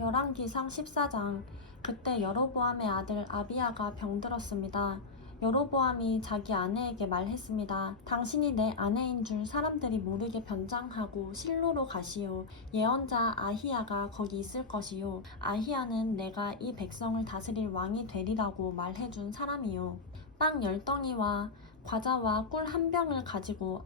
열왕기상 14장. 그때 여로보암의 아들 아비야가 병들었습니다. 여로보암이 자기 아내에게 말했습니다. 당신이 내 아내인 줄 사람들이 모르게 변장하고 실로로 가시오. 예언자 아히야가 거기 있을 것이요. 아히야는 내가 이 백성을 다스릴 왕이 되리라고 말해준 사람이요. 빵 10덩이와 과자와 꿀 한 병을 가지고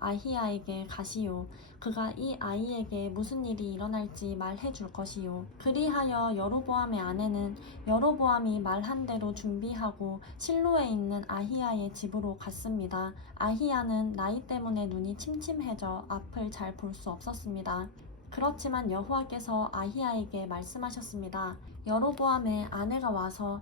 아히야에게 가시오. 그가 이 아이에게 무슨 일이 일어날지 말해줄 것이요. 그리하여 여로보암의 아내는 여로보암이 말한 대로 준비하고 실로에 있는 아히야의 집으로 갔습니다. 아히야는 나이 때문에 눈이 침침해져 앞을 잘 볼 수 없었습니다. 그렇지만 여호와께서 아히야에게 말씀하셨습니다. 여로보암의 아내가 와서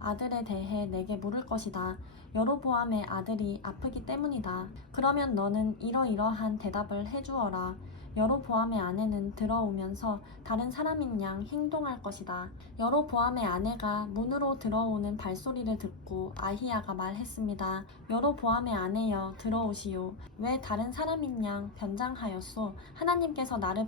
아들에 대해 내게 물을 것이다. 여로보암의 아들이 아프기 때문이다. 그러면 너는 이러이러한 대답을 해주어라. 여로보암의 아내는 들어오면서 다른 사람인 양 행동할 것이다. 여로보암의 아내가 문으로 들어오는 발소리를 듣고 아히야가 말했습니다. 여로보암의 아내여, 들어오시오. 왜 다른 사람인 양 변장하였소? 하나님께서 나를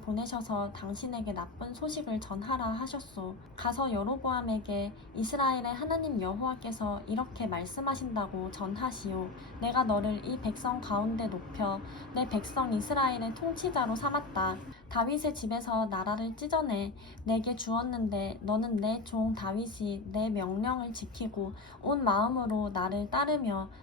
보내셔서 당신에게 나쁜 소식을 전하라 하셨소. 가서 여로보암에게 이스라엘의 하나님 여호와께서 이렇게 말씀하신다고 전하시오. 내가 너를 이 백성 가운데 높여 내 백성 이스라엘의 통치자로 삼았다. 다윗의 집에서 나라를 찢어내 내게 주었는데 너는 내 종 다윗이 내 명령을 지키고 온 마음으로 나를 따르며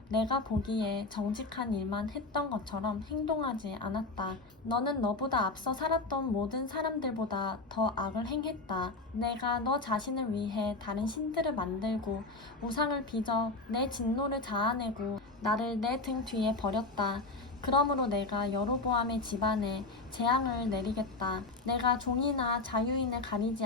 내가 보기에 정직한 일만 했던 것처럼 행동하지 않았다. 너는 너보다 앞서 살았던 모든 사람들보다 더 악을 행했다. 내가 너 자신을 위해 다른 신들을 만들고 우상을 빚어 내 진노를 자아내고 나를 내 등 뒤에 버렸다. 그러므로 내가 여로보암의 집안에 재앙을 내리겠다. 내가 종이나 자유인을 가리지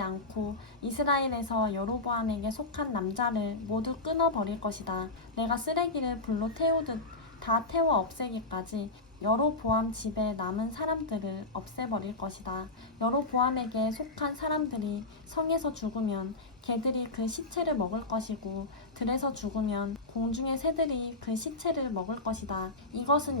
않고 이스라엘에서 여로보암에게 속한 남자를 모두 끊어버릴 것이다. 내가 쓰레기를 불로 태우듯 다 태워 없애기까지 여로보암 집에 남은 사람들을 없애버릴 것이다. 여로보암에게 속한 사람들이 성에서 죽으면 개들이 그 시체를 먹을 것이고 들에서 죽으면 공중의 새들이 그 시체를 먹을 것이다. 이것은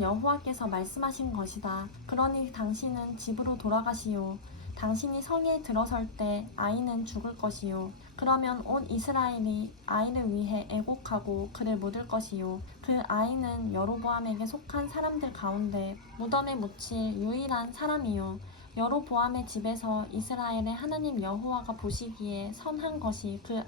여호와께서 말씀하신 것이다. 그러니 당신은 집으로 돌아가시오. 당신이 성에 들어설 때 아이는 죽을 것이요. 그러면 온 이스라엘이 아이를 위해 애곡하고 그를 묻을 것이요. 그 아이는 여로보암에게 속한 사람들 가운데 무덤에 묻힐 유일한 사람이요. 여로보암의 집에서 이스라엘의 하나님 여호와가 보시기에 선한 것이 그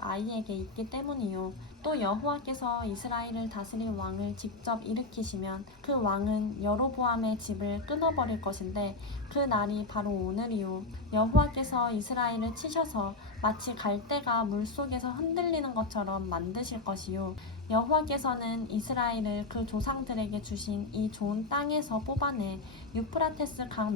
아이에게 있기 때문이요. 또 여호와께서 이스라엘을 다스릴 왕을 직접 일으키시면 그 왕은 여로보암의 집을 끊어버릴 것인데 그 날이 바로 오늘이요. 여호와께서 이스라엘을 치셔서 마치 갈대가 물속에서 흔들리는 것처럼 만드실 것이요. 여호와께서는 이스라엘을 그 조상들에게 주신 이 좋은 땅에서 뽑아내 유프라테스 강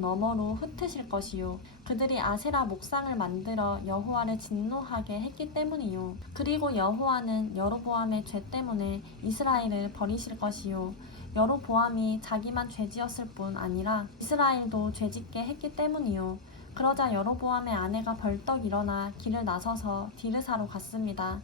너머로 흩으실 것이요. 그들이 아세라 목상을 만들어 여호와를 진노하게 했기 때문이요. 그리고 여호와는 여로보암의 죄 때문에 이스라엘을 버리실 것이요. 여로보암이 자기만 죄지었을 뿐 아니라 이스라엘도 죄짓게 했기 때문이요. 그러자 여로보암의 아내가 벌떡 일어나 길을 나서서 디르사로 갔습니다.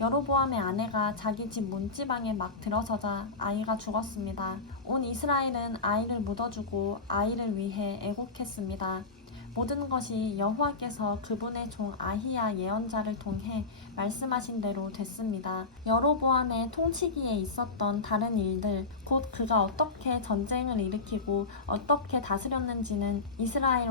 여로보암의 아내가 자기 집 문지방에 막 들어서자 아이가 죽었습니다. 온 이스라엘은 아이를 묻어주고 아이를 위해 애곡했습니다. 모든 것이 여호와께서 그분의 종 아히야 예언자를 통해 말씀하신 대로 됐습니다. 여로보암의 통치기에 있었던 다른 일들, 곧 그가 어떻게 전쟁을 일으키고 어떻게 다스렸는지는 이스라엘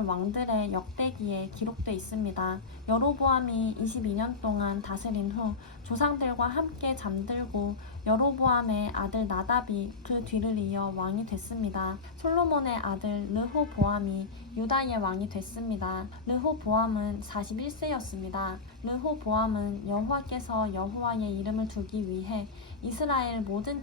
왕들의 역대기에 기록돼 있습니다. 여로보암이 22년 동안 다스린 후 조상들과 함께 잠들고 여로보암의 아들 나답이 그 뒤를 이어 왕이 됐습니다. 솔로몬의 아들 르호보암이 유다의 왕이 됐습니다. 르호보암은 41세였습니다. 르호보암은 여호와께서 여호와의 이름을 두기 위해 이스라엘 모든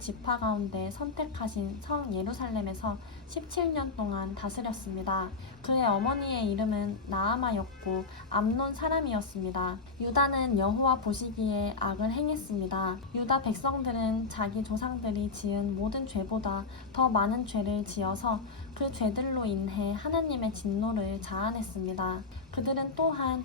지파 가운데 선택하신 성 예루살렘에서 17년 동안 다스렸습니다. 그의 어머니의 이름은 나아마였고 암논 사람이었습니다. 유다는 여호와 보시기에 악을 행했습니다. 유다 백성들은 자기 조상들이 지은 모든 죄보다 더 많은 죄를 지어서 그 죄들로 인해 하나님의 진노를 자아냈습니다. 그들은 또한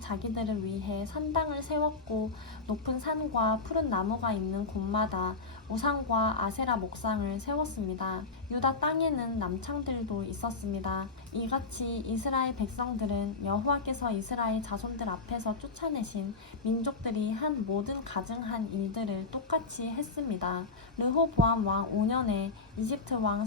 자기들을 위해 산당을 세웠고 높은 산과 푸른 나무가 있는 곳마다 우상과 아세라 목상을 세웠습니다. 유다 땅에는 남창들도 있었습니다. 이같이 이스라엘 백성들은 여호와께서 이스라엘 자손들 앞에서 쫓아내신 민족들이 한 모든 가증한 일들을 똑같이 했습니다. 르호보암 왕 5년에 이집트 왕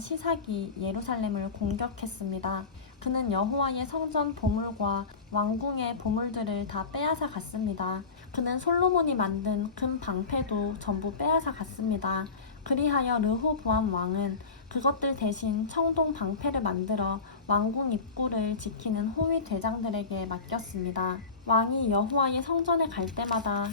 시삭이 예루살렘을 공격했습니다. 그는 여호와의 성전 보물과 왕궁의 보물들을 다 빼앗아 갔습니다. 그는 솔로몬이 만든 금 방패도 전부 빼앗아 갔습니다. 그리하여 르호보암 왕은 그것들 대신 청동 방패를 만들어 왕궁 입구를 지키는 호위 대장들에게 맡겼습니다. 왕이 여호와의 성전에 갈 때마다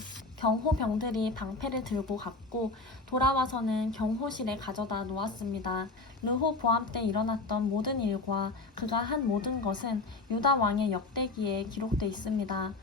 경호병들이 방패를 들고 갔고 돌아와서는 경호실에 가져다 놓았습니다. 르호보암 때 일어났던 모든 일과 그가 한 모든 것은 유다 왕의 역대기에 기록돼 있습니다.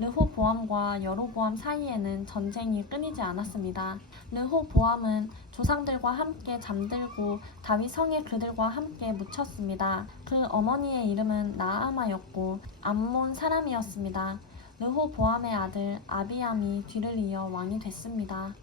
르호보암과 여로보암 사이에는 전쟁이 끊이지 않았습니다. 르호보암은 조상들과 함께 잠들고 다윗 성에 그들과 함께 묻혔습니다. 그 어머니의 이름은 나아마였고 암몬 사람이었습니다. 르호보암의 아들 아비암이 뒤를 이어 왕이 됐습니다.